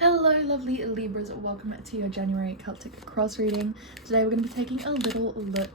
Hello lovely Libras, welcome to your January Celtic cross reading. Today we're going to be taking a little look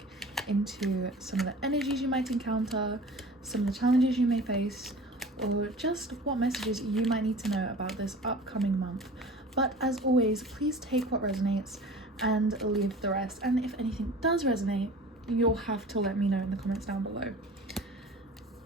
into some of the energies you might encounter, some of the challenges you may face, or just what messages you might need to know about this upcoming month. But as always, please take what resonates and leave the rest. And if anything does resonate, you'll have to let me know in the comments down below.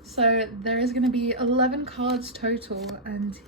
So there is going to be 11 cards total, and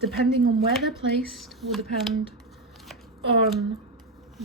depending on where they're placed will depend on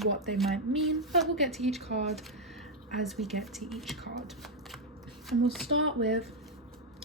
what they might mean, but we'll get to each card as we get to each card. And we'll start with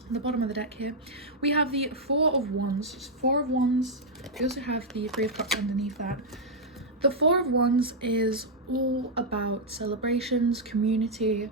the bottom of the deck here. We have the Four of Wands. Four of Wands. We also have the Three of Cups underneath that. The Four of Wands is all about celebrations, community.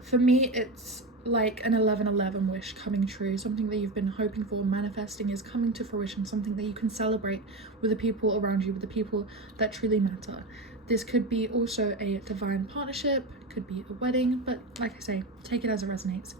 For me, it's like an 11/11 wish coming true. Something that you've been hoping for, manifesting, is coming to fruition. Something that you can celebrate with the people around you, with the people that truly matter. This could be also a divine partnership, could be a wedding, but like I say, take it as it resonates.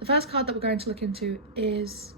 The first card that we're going to look into is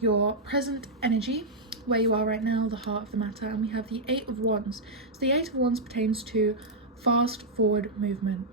your present energy, where you are right now, the heart of the matter, and we have the Eight of Wands. So the Eight of Wands pertains to fast forward movement.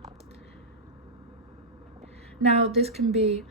Now, this can be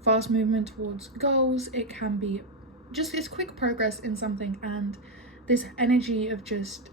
fast movement towards goals, it can be just this quick progress in something, and this energy of just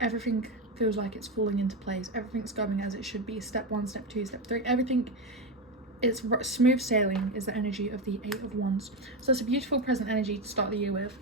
everything feels like it's falling into place, everything's going as it should be, step one, step two, step three, everything, it's smooth sailing is the energy of the Eight of Wands. So it's a beautiful present energy to start the year with.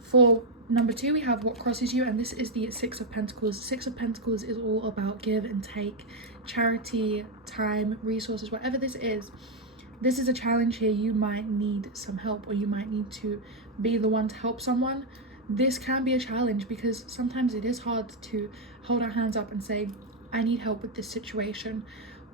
For number two, we have what crosses you, and this is the Six of Pentacles. Six of Pentacles is all about give and take, charity, time, resources, whatever this is a challenge here. You might need some help, or you might need to be the one to help someone. This can be a challenge because sometimes it is hard to hold our hands up and say, I need help with this situation,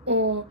or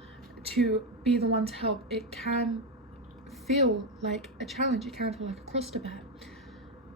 to be the one to help. It can feel like a challenge, it can feel like a cross to bear.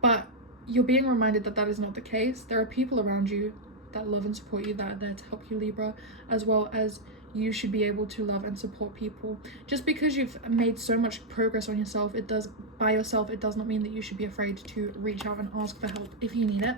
But you're being reminded that that is not the case. There are people around you that love and support you, that are there to help you, Libra, as well as you should be able to love and support people. Just because you've made so much progress on yourself, it does not mean that you should be afraid to reach out and ask for help if you need it.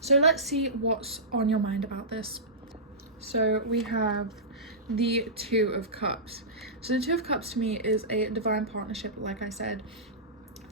So let's see what's on your mind about this. So we have the Two of Cups. So the Two of Cups to me is a divine partnership, like I said.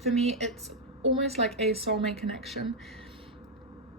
For me, it's almost like a soulmate connection.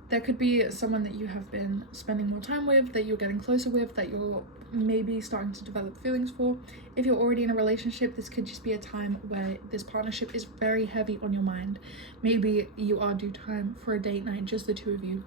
There could be someone that you have been spending more time with, that you're getting closer with, that you're maybe starting to develop feelings for. If you're already in a relationship, this could just be a time where this partnership is very heavy on your mind. Maybe you are due time for a date night, just the two of you.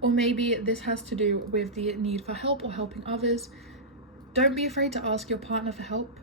Or maybe this has to do with the need for help or helping others. Don't be afraid to ask your partner for help.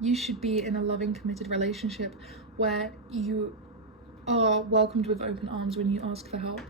You should be in a loving, committed relationship where you are welcomed with open arms when you ask for help.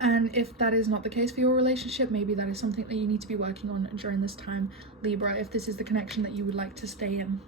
And if that is not the case for your relationship, maybe that is something that you need to be working on during this time, Libra, if this is the connection that you would like to stay in.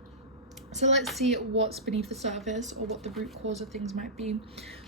So let's see what's beneath the surface, or what the root cause of things might be.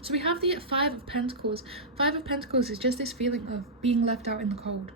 So we have the Five of Pentacles. Five of Pentacles is just this feeling of being left out in the cold.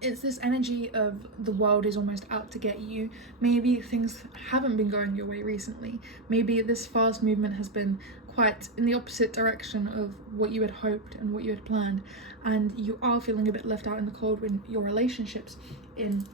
It's this energy of the world is almost out to get you. Maybe things haven't been going your way recently. Maybe this fast movement has been quite in the opposite direction of what you had hoped and what you had planned, and you are feeling a bit left out in the cold in your relationships, in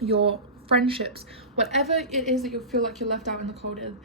your friendships, whatever it is that you feel like you're left out in the cold in.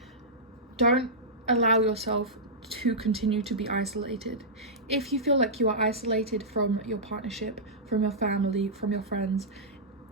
Don't allow yourself to continue to be isolated. If you feel like you are isolated from your partnership, from your family, from your friends,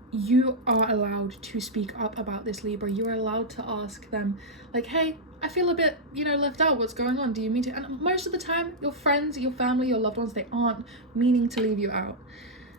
you are allowed to speak up about this, Libra. You're allowed to ask them, like, hey, I feel a bit, left out. What's going on? Do you mean to? And most of the time, your friends, your family, your loved ones, they aren't meaning to leave you out.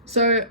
So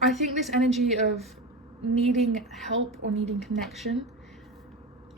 I think this energy of needing help or needing connection,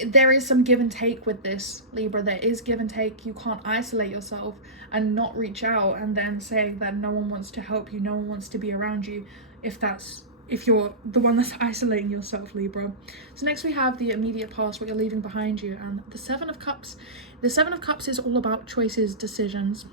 there is some give and take with this, Libra. There is give and take. You can't isolate yourself and not reach out and then say that no one wants to help you, no one wants to be around you, if you're the one that's isolating yourself, Libra. So next we have the immediate past, what you're leaving behind you, and the Seven of Cups. The Seven of Cups is all about choices, decisions.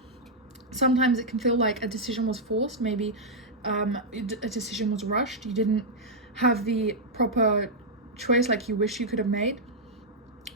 Sometimes it can feel like a decision was forced. Maybe a decision was rushed. You didn't have the proper choice like you wish you could have made.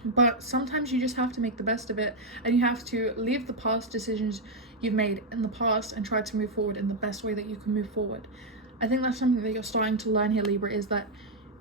But sometimes you just have to make the best of it, and you have to leave the past decisions you've made in the past and try to move forward in the best way that you can move forward. I think that's something that you're starting to learn here, Libra, is that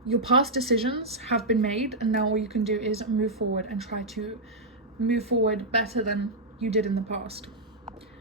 your past decisions have been made, and now all you can do is move forward and try to move forward better than you did in the past.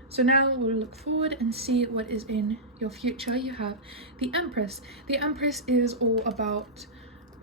So now we'll look forward and see what is in your future. You have the Empress. The Empress is all about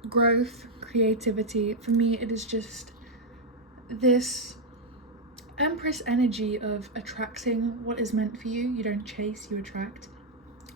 growth, creativity. For me, it is just this Empress energy of attracting what is meant for you. You don't chase, you attract.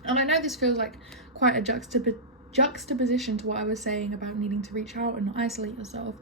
And I know this feels like quite a juxtaposition to what I was saying about needing to reach out and not isolate yourself,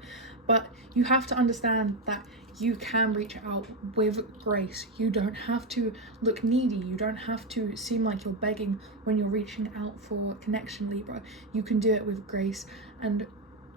but you have to understand that you can reach out with grace. You don't have to look needy. You don't have to seem like you're begging when you're reaching out for connection, Libra. You can do it with grace and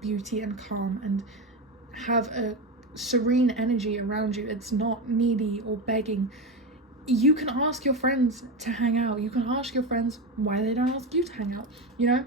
beauty and calm, and have a serene energy around you. It's not needy or begging. You can ask your friends to hang out. You can ask your friends why they don't ask you to hang out. You know,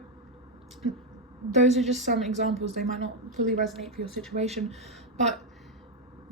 those are just some examples. They might not fully resonate for your situation, but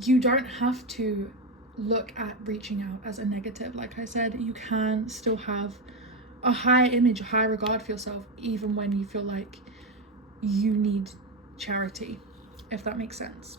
you don't have to look at reaching out as a negative. Like I said, you can still have a high image, a high regard for yourself, even when you feel like you need charity, if that makes sense.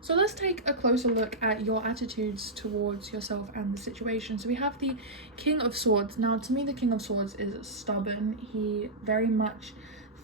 So let's take a closer look at your attitudes towards yourself and the situation. So we have the King of Swords. Now, to me, the King of Swords is stubborn. He very much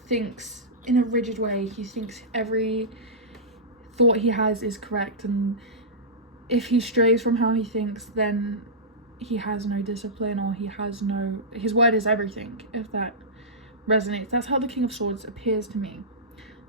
thinks in a rigid way. He thinks every thought he has is correct, and if he strays from how he thinks, then he has no discipline, or his word is everything, if that resonates. That's how the King of Swords appears to me.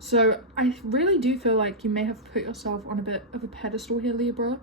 So I really do feel like you may have put yourself on a bit of a pedestal here, Libra.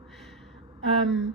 And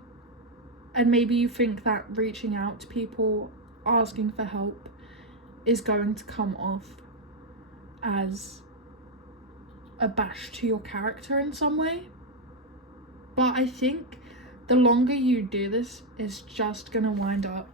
maybe you think that reaching out to people, asking for help, is going to come off as a bash to your character in some way. But I think the longer you do this, it's just gonna wind up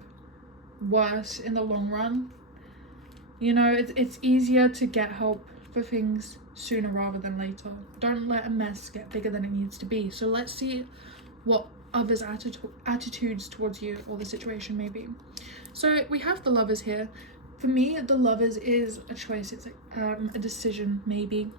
worse in the long run. You know, it's easier to get help for things sooner rather than later. Don't let a mess get bigger than it needs to be. So let's see what others' attitudes towards you or the situation may be. So we have the Lovers here. For me, the Lovers is a choice. It's a decision, maybe.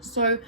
So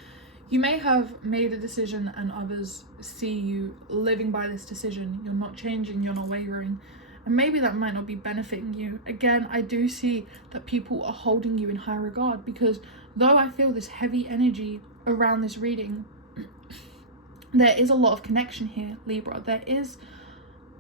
you may have made a decision and others see you living by this decision. You're not changing, you're not wavering, and maybe that might not be benefiting you. Again, I do see that people are holding you in high regard, because though I feel this heavy energy around this reading, there is a lot of connection here, Libra. There is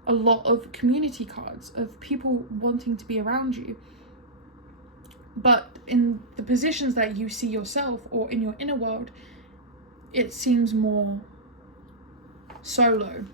a lot of community cards of people wanting to be around you. But in the positions that you see yourself, or in your inner world, it seems more solo.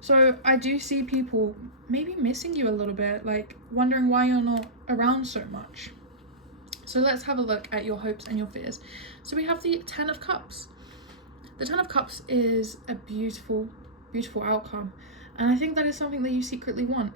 So I do see people maybe missing you a little bit, like wondering why you're not around so much. So let's have a look at your hopes and your fears. So we have the Ten of Cups. The Ten of Cups is a beautiful, beautiful outcome. And I think that is something that you secretly want.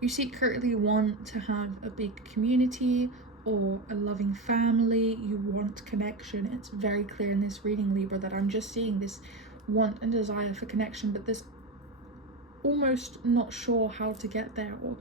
You secretly want to have a big community or a loving family. You want connection. It's very clear in this reading, Libra, that I'm just seeing this want and desire for connection, but this almost not sure how to get there, or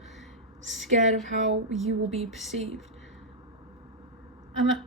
scared of how you will be perceived. And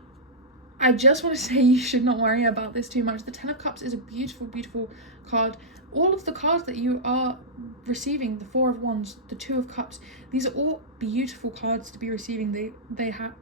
I just want to say you should not worry about this too much. The Ten of Cups is a beautiful, beautiful card. All of the cards that you are receiving, the Four of Wands, the Two of Cups, these are all beautiful cards to be receiving. They are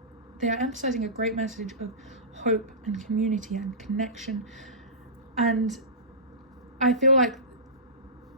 emphasizing a great message of hope and community and connection. And I feel like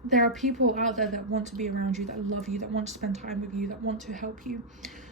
there are people out there that want to be around you, that love you, that want to spend time with you, that want to help you.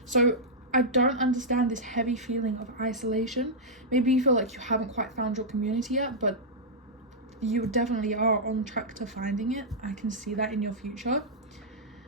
So I don't understand this heavy feeling of isolation. Maybe you feel like you haven't quite found your community yet, but you definitely are on track to finding it. I can see that in your future.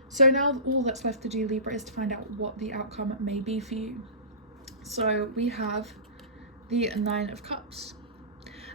So now all that's left to do, Libra, is to find out what the outcome may be for you. So we have the Nine of Cups.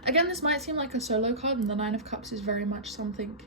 Again, this might seem like a solo card, and the Nine of Cups is very much something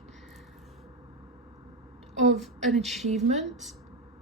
of an achievement.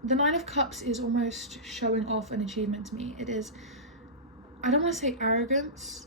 The Nine of Cups is almost showing off an achievement to me. It is, I don't want to say arrogance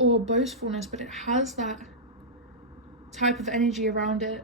or boastfulness, but it has that type of energy around it.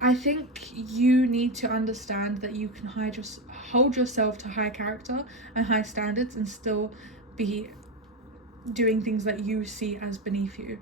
I think you need to understand that you can hold yourself to high character and high standards and still be doing things that you see as beneath you.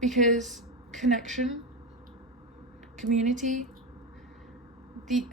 Because connection, community, the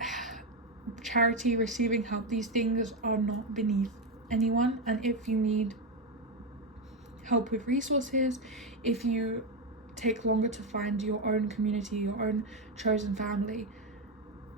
charity, receiving help, these things are not beneath anyone. And if you need help with resources, if you take longer to find your own community, your own chosen family,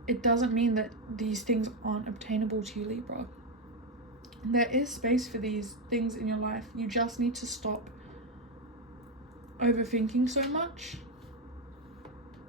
it doesn't mean that these things aren't obtainable to you, Libra. There is space for these things in your life. You just need to stop overthinking so much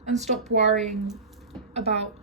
and stop worrying about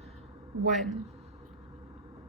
when,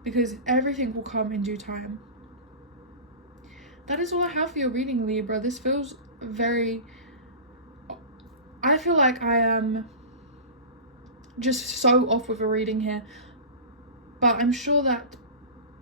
because everything will come in due time. That is all I have for your reading, Libra. This feels very... I feel like I am just so off with a reading here, but I'm sure that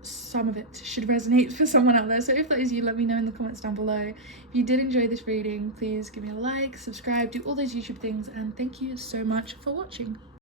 some of it should resonate for someone out there. So if that is you, let me know in the comments down below. If you did enjoy this reading, please give me a like, subscribe, do all those YouTube things, and thank you so much for watching.